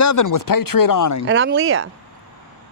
Devin with Patriot Awning. And I'm Leah.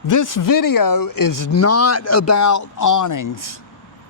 This video is not about awnings.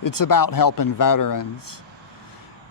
It's about helping veterans.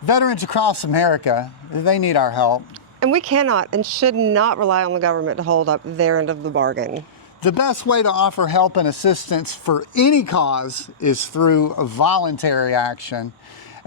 Veterans across America, they need our help. And we cannot and should not rely on the government to hold up their end of the bargain. The best way to offer help and assistance for any cause is through a voluntary action.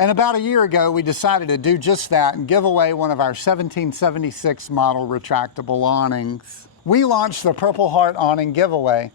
And about a year ago, we decided to do just that and give away one of our 1776 model retractable awnings. We launched the Purple Heart Awning giveaway.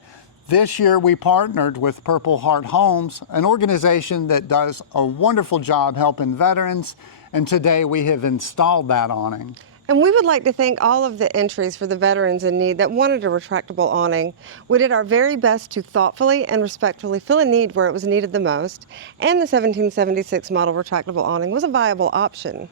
This year, we partnered with Purple Heart Homes, an organization that does a wonderful job helping veterans, and today we have installed that awning. And we would like to thank all of the entries for the veterans in need that wanted a retractable awning. We did our very best to thoughtfully and respectfully fill a need where it was needed the most, and the 1776 model retractable awning was a viable option.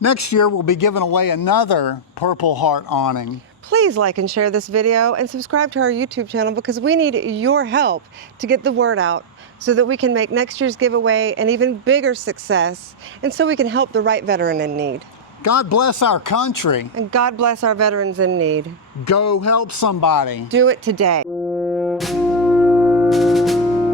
Next year, we'll be giving away another Purple Heart Awning. Please like and share this video and subscribe to our YouTube channel because we need your help to get the word out so that we can make next year's giveaway an even bigger success and so we can help the right veteran in need. God bless our country. And God bless our veterans in need. Go help somebody. Do it today.